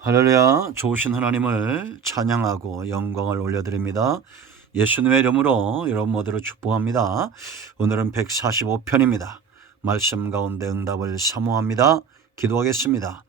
할렐루야. 좋으신 하나님을 찬양하고 영광을 올려드립니다. 예수님의 이름으로 여러분 모두를 축복합니다. 오늘은 145편입니다. 말씀 가운데 응답을 사모합니다. 기도하겠습니다.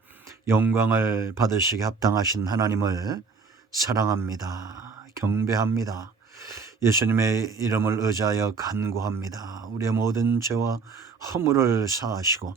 영광을 받으시기 합당하신 하나님을 사랑합니다. 경배합니다. 예수님의 이름을 의지하여 간구합니다. 우리의 모든 죄와 허물을 사하시고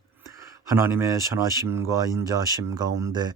하나님의 선하심과 인자하심 가운데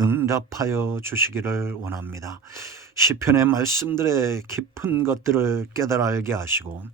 응답하여 주시기를 원합니다. 시편의 말씀들의 깊은 것들을 깨달아 알게 하시고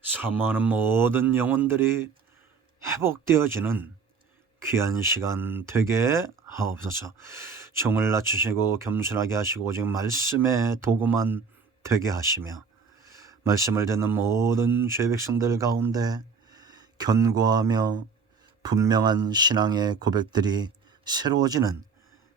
사모하는 모든 영혼들이 회복되어지는 귀한 시간 되게 하옵소서. 종을 낮추시고 겸손하게 하시고 오직 말씀의 도구만 되게 하시며 말씀을 듣는 모든 죄 백성들 가운데 견고하며 분명한 신앙의 고백들이 새로워지는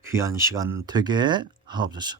귀한 시간 되게 하옵소서.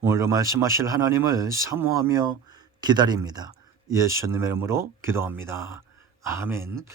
오늘도 말씀하실 하나님을 사모하며 기다립니다. 예수님의 이름으로 기도합니다. 아멘.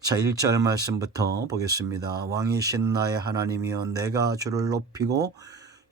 자, 1절 말씀부터 보겠습니다. 왕이신 나의 하나님이여 내가 주를 높이고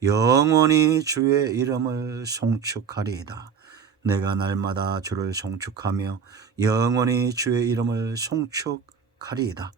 영원히 주의 이름을 송축하리이다. 내가 날마다 주를 송축하며 영원히 주의 이름을 송축하리이다.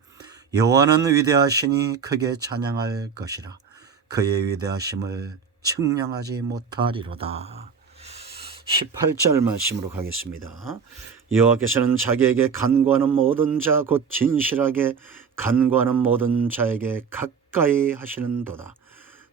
여호와는 위대하시니 크게 찬양할 것이라. 그의 위대하심을 측량하지 못하리로다. 18절 말씀으로 가겠습니다. 여호와께서는 자기에게 간구하는 모든 자 곧 진실하게 간구하는 모든 자에게 가까이 하시는도다.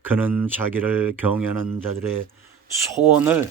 그는 자기를 경외하는 자들의 소원을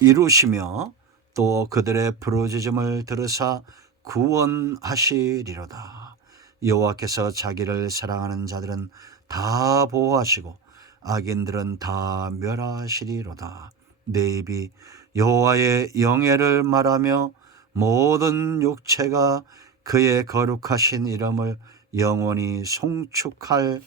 이루시며 또 그들의 부르짖음을 들으사 구원하시리로다. 여호와께서 자기를 사랑하는 자들은 다 보호하시고 악인들은 다 멸하시리로다. 내 입이 여호와의 영예를 말하며 모든 육체가 그의 거룩하신 이름을 영원히 송축할지로다.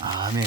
아멘.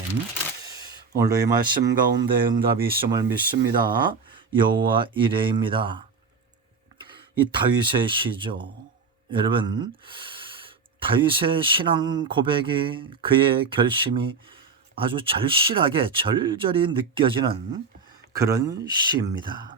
오늘도 이 말씀 가운데 응답이 있음을 믿습니다. 여호와 이레입니다. 이 다윗의 시죠. 여러분, 다윗의 신앙 고백이 그의 결심이 아주 절실하게 절절히 느껴지는 그런 시입니다.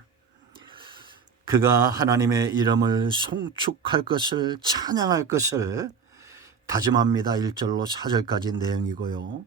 그가 하나님의 이름을 송축할 것을 찬양할 것을 다짐합니다. 1절로 4절까지 내용이고요.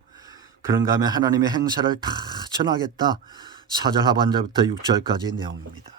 그런가 하면 하나님의 행사를 다 전하겠다. 4절 하반절부터 6절까지 내용입니다.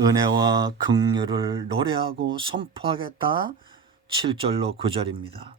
은혜와 긍휼을 노래하고 선포하겠다. 7절로 9절입니다.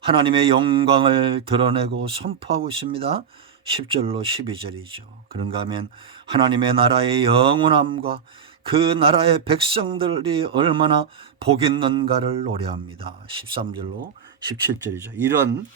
하나님의 영광을 드러내고 선포하고 있습니다. 10절로 12절이죠. 그런가 하면 하나님의 나라의 영원함과 그 나라의 백성들이 얼마나 복 있는가를 노래합니다. 13절로 17절이죠. 이런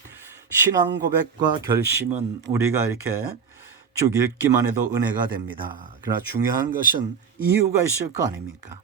신앙 고백과 결심은 우리가 이렇게 쭉 읽기만 해도 은혜가 됩니다. 그러나 중요한 것은 이유가 있을 거 아닙니까?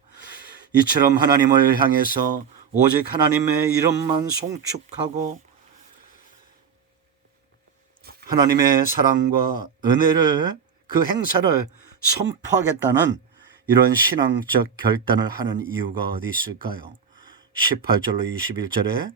이처럼 하나님을 향해서 오직 하나님의 이름만 송축하고 하나님의 사랑과 은혜를 그 행사를 선포하겠다는 이런 신앙적 결단을 하는 이유가 어디 있을까요? 18절로 21절에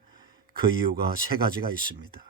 그 이유가 세 가지가 있습니다.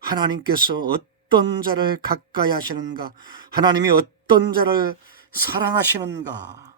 하나님께서 어떤 자를 가까이 하시는가? 하나님이 어떤 자를 사랑하시는가?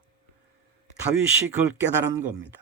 다윗이 그걸 깨달은 겁니다.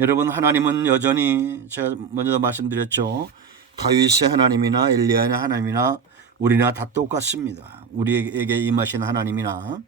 여러분, 하나님은 여전히 제가 먼저 말씀드렸죠. 다윗의 하나님이나 엘리야의 하나님이나 우리나 다 똑같습니다. 우리에게 임하신 하나님이나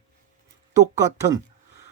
똑같은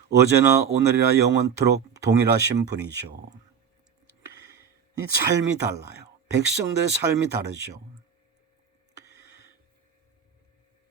어제나 오늘이나 영원토록 동일하신 분이죠. 삶이 달라요. 백성들의 삶이 다르죠.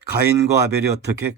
가인과 아벨이 어떻게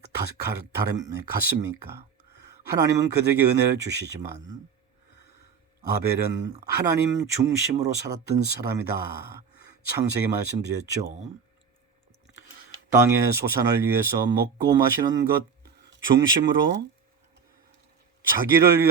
같습니까? 하나님은 그들에게 은혜를 주시지만 아벨은 하나님 중심으로 살았던 사람이다. 창세기 말씀드렸죠. 땅의 소산을 위해서 먹고 마시는 것 중심으로 자기를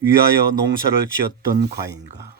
위하여 농사를 지었던 가인과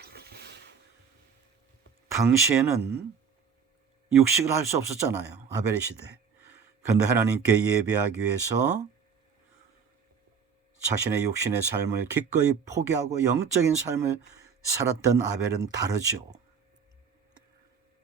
당시에는 육식을 할 수 없었잖아요. 아벨의 시대. 그런데 하나님께 예배하기 위해서 자신의 육신의 삶을 기꺼이 포기하고 영적인 삶을 살았던 아벨은 다르죠.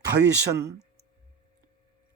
다윗은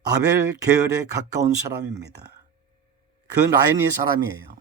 아벨 계열에 가까운 사람입니다. 그 라인의 사람이에요.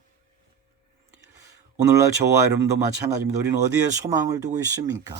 오늘날 저와 여러분도 마찬가지입니다. 우리는 어디에 소망을 두고 있습니까?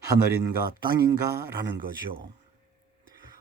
하늘인가 땅인가 라는 거죠.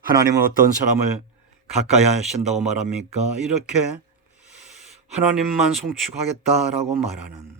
하나님은 어떤 사람을 가까이 하신다고 말합니까? 이렇게 하나님만 송축하겠다라고 말하는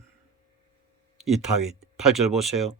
이 다윗. 8절 보세요.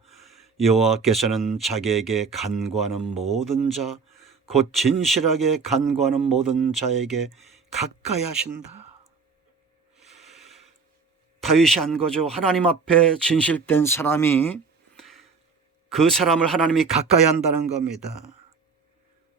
여호와께서는 자기에게 간구하는 모든 자, 곧 진실하게 간구하는 모든 자에게 가까이 하신다. 다윗이 한 거죠. 하나님 앞에 진실된 사람이 그 사람을 하나님이 가까이 한다는 겁니다.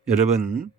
여러분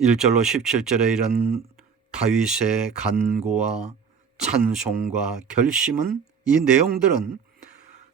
1절로 17절에 이런 다윗의 간구와 찬송과 결심은, 이 내용들은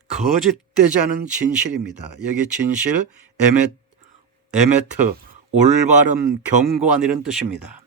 거짓되지 않은 진실입니다. 여기 진실, 에메트, 올바름, 견고한 이런 뜻입니다.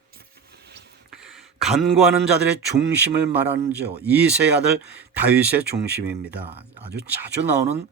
간구하는 자들의 중심을 말하는죠. 이새의 아들 다윗의 중심입니다. 아주 자주 나오는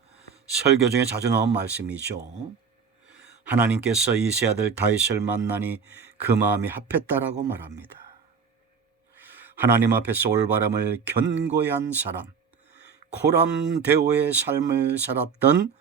설교 중에 자주 나온 말씀이죠. 하나님께서 이새의 아들 다윗을 만나니 그 마음이 합했다라고 말합니다. 하나님 앞에서 올바름을 견고히 한 사람, 코람데오의 삶을 살았던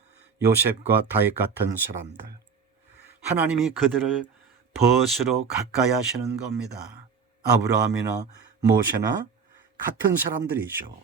요셉과 다윗 같은 사람들, 하나님이 그들을 벗으로 가까이 하시는 겁니다. 아브라함이나 모세나 같은 사람들이죠.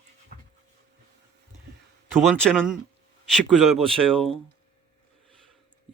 두 번째는 19절 보세요.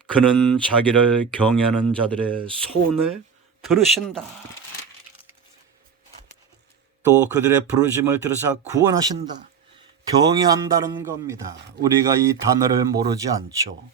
그는 자기를 경외하는 자들의 소원을 들으신다. 또 그들의 부르심을 들으사 구원하신다. 경외한다는 겁니다. 우리가 이 단어를 모르지 않죠.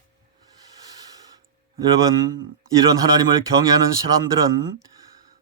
여러분, 이런 하나님을 경외하는 사람들은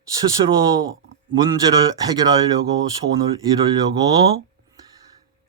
스스로 문제를 해결하려고, 소원을 이루려고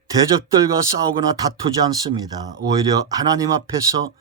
대적들과 싸우거나 다투지 않습니다. 오히려 하나님 앞에서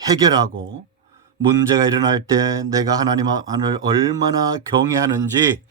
해결하고, 문제가 일어날 때 내가 하나님을 얼마나 경외하는지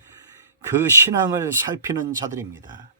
그 신앙을 살피는 자들입니다.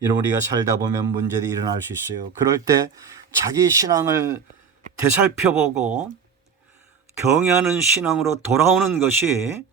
이런 우리가 살다 보면 문제들이 일어날 수 있어요. 그럴 때 자기 신앙을 되살펴보고 경외하는 신앙으로 돌아오는 것이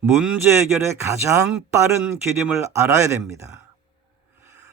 문제 해결의 가장 빠른 길임을 알아야 됩니다.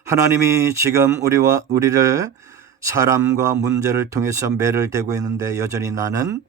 하나님이 지금 우리를 사람과 문제를 통해서 매를 대고 있는데 여전히 나는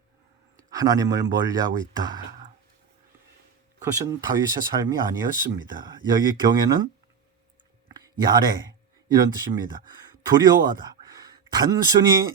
하나님을 멀리하고 있다. 그것은 다윗의 삶이 아니었습니다. 여기 경외는 야레 이런 뜻입니다. 두려워하다. 단순히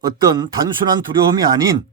어떤 단순한 두려움이 아닌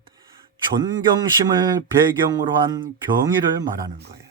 존경심을 배경으로 한 경의를 말하는 거예요.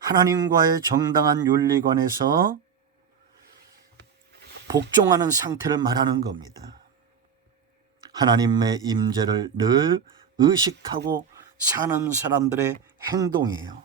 하나님과의 정당한 윤리관에서 복종하는 상태를 말하는 겁니다. 하나님의 임재를 늘 의식하고 사는 사람들의 행동이에요.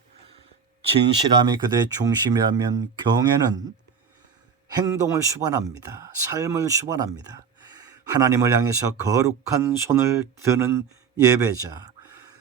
진실함이 그들의 중심이라면 경외는 행동을 수반합니다. 삶을 수반합니다. 하나님을 향해서 거룩한 손을 드는 예배자,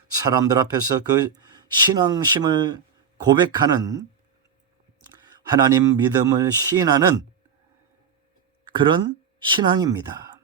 사람들 앞에서 그 신앙심을 고백하는, 하나님 믿음을 시인하는 그런 신앙입니다.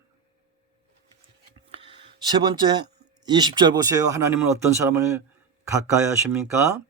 세 번째 20절 보세요. 하나님은 어떤 사람을 가까이 하십니까?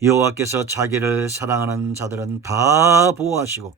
여호와께서 자기를 사랑하는 자들은 다 보호하시고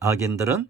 악인들은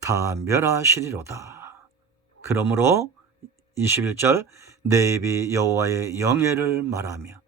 다 멸하시리로다. 그러므로 21절 내 입이 여호와의 영예를 말하며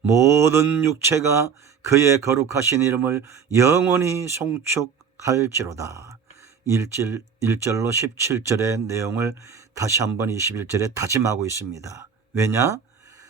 모든 육체가 그의 거룩하신 이름을 영원히 송축할지로다. 1절로 17절의 내용을 다시 한번 21절에 다짐하고 있습니다. 왜냐?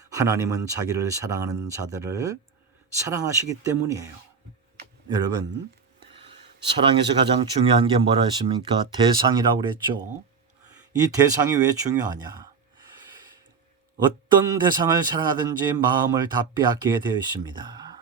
하나님은 자기를 사랑하는 자들을 사랑하시기 때문이에요. 여러분, 사랑에서 가장 중요한 게 뭐라 했습니까? 대상이라고 그랬죠. 이 대상이 왜 중요하냐? 어떤 대상을 사랑하든지 마음을 다 빼앗기게 되어 있습니다.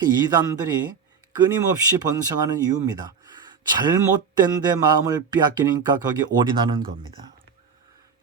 이단들이 끊임없이 번성하는 이유입니다. 잘못된 데 마음을 빼앗기니까 거기 올인하는 겁니다.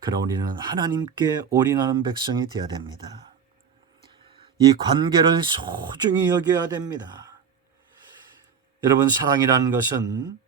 그러나 우리는 하나님께 올인하는 백성이 되어야 됩니다. 이 관계를 소중히 여겨야 됩니다. 여러분, 사랑이라는 것은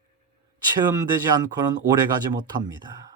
체험되지 않고는 오래가지 못합니다.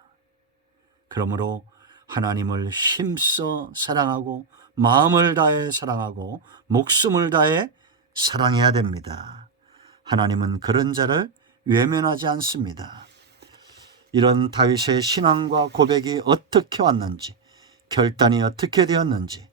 그러므로 하나님을 힘써 사랑하고 마음을 다해 사랑하고 목숨을 다해 사랑해야 됩니다. 하나님은 그런 자를 외면하지 않습니다. 이런 다윗의 신앙과 고백이 어떻게 왔는지, 결단이 어떻게 되었는지,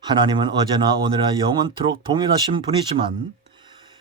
하나님은 어제나 오늘이나 영원토록 동일하신 분이지만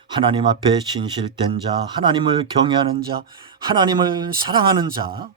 하나님 앞에 진실된 자, 하나님을 경외하는 자, 하나님을 사랑하는 자,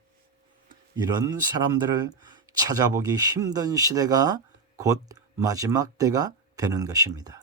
이런 사람들을 찾아보기 힘든 시대가 곧 마지막 때가 되는 것입니다.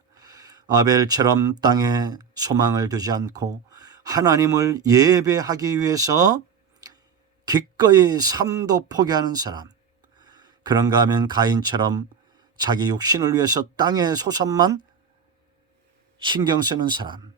아벨처럼 땅에 소망을 두지 않고 하나님을 예배하기 위해서 기꺼이 삶도 포기하는 사람, 그런가 하면 가인처럼 자기 육신을 위해서 땅의 소산만 신경 쓰는 사람,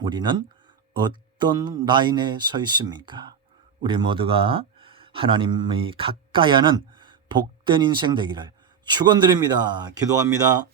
우리는 어떤 라인에 서 있습니까? 우리 모두가 하나님의 가까이 하는 복된 인생 되기를 축원드립니다. 기도합니다.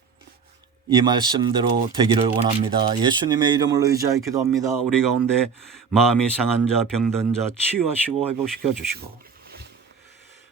이 말씀대로 되기를 원합니다. 예수님의 이름을 의지하여 기도합니다. 우리 가운데 마음이 상한 자, 병든 자 치유하시고 회복시켜 주시고,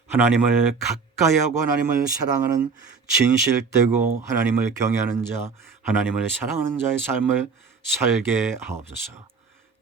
하나님을 가까이 하고 하나님을 사랑하는 진실되고 하나님을 경외하는 자, 하나님을 사랑하는 자의 삶을 살게 하옵소서.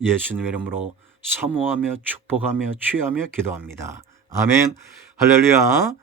예수님의 이름으로 사모하며 축복하며 취하며 기도합니다. 아멘. 할렐루야.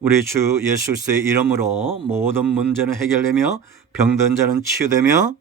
우리 주 예수 그리스도의 이름으로 모든 문제는 해결되며 병든 자는 치유되며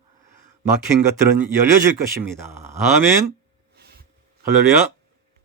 막힌 것들은 열려질 것입니다. 아멘. 할렐루야.